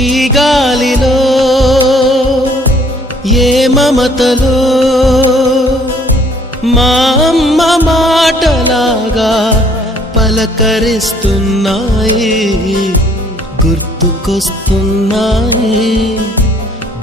ఈ గాలిలో ఏ మమతలో మా అమ్మ మాటలాగా పలకరిస్తున్నాయి, గుర్తుకొస్తున్నాయి,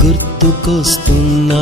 గుర్తుకొస్తున్నాయి.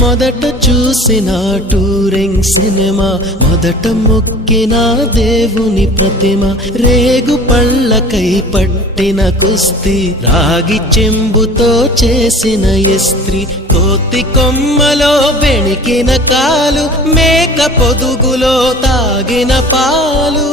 మొదట చూసిన టూరింగ్ సినిమా, మొదట మొక్కిన దేవుని ప్రతిమ, రేగు పళ్ళకై పట్టిన కుస్తీ, రాగి చెంబుతో చేసిన ఇస్త్రీ, కోతి కొమ్మలో బెణికిన కాలు, మేక పొదుగులో తాగిన పాలు,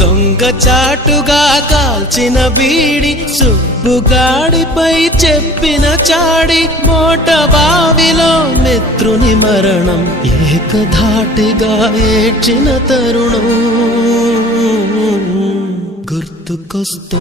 దొంగ చాటుగా కాల్చిన బీడి, సుబ్బుగాడిపై చెప్పిన చాడి, మోట బావిలో మిత్రుని మరణం, ఏకధాటిగా ఏడ్చిన తరుణం గుర్తుకొస్తూ